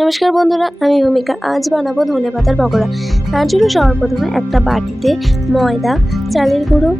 নমস্কার বন্ধুরা, আমি ভূমিকা। আজ বানাবো ধনেপাতার পকোড়া। তার জন্য সবার প্রথমে একটা বাটিতে ময়দা, চালের গুঁড়ো,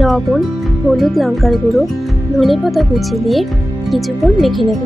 লবণ, হলুদ, লঙ্কার গুঁড়ো, ধনেপাতা কুচি দিয়ে কিছুক্ষণ মেখে নেব।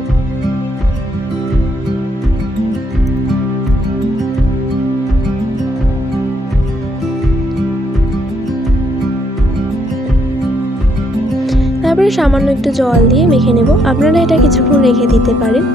তারপরে সামান্য একটু জল দিয়ে মেখে নেব। আপনারা এটা কিছুক্ষণ রেখে দিতে পারেন,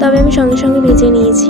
তবে আমি সঙ্গে সঙ্গে ভেজে নিয়েছি।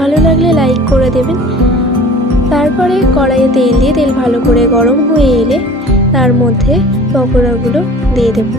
ভালো লাগলে লাইক করে দেবেন। তারপরে কড়াইয়ে তেল দিয়ে তেল ভালো করে গরম হয়ে এলে তার মধ্যে পকোড়াগুলো দিয়ে দেব।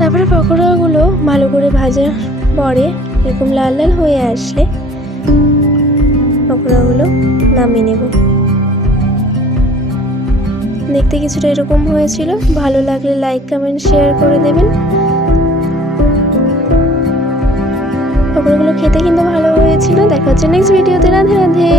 তারপরে পকোড়াগুলো ভালো করে ভাজার পরে এরকম লাল লাল হয়ে আসলে পকোড়াগুলো নামিয়ে নেব। দেখতে কিছুটা এরকম হয়েছিল। ভালো লাগলে লাইক, কমেন্ট, শেয়ার করে দেবেন। পকোড়াগুলো খেতে কিন্তু ভালো হয়েছিল। দেখা হচ্ছে নেক্সট ভিডিওতে। রাধে রাধে।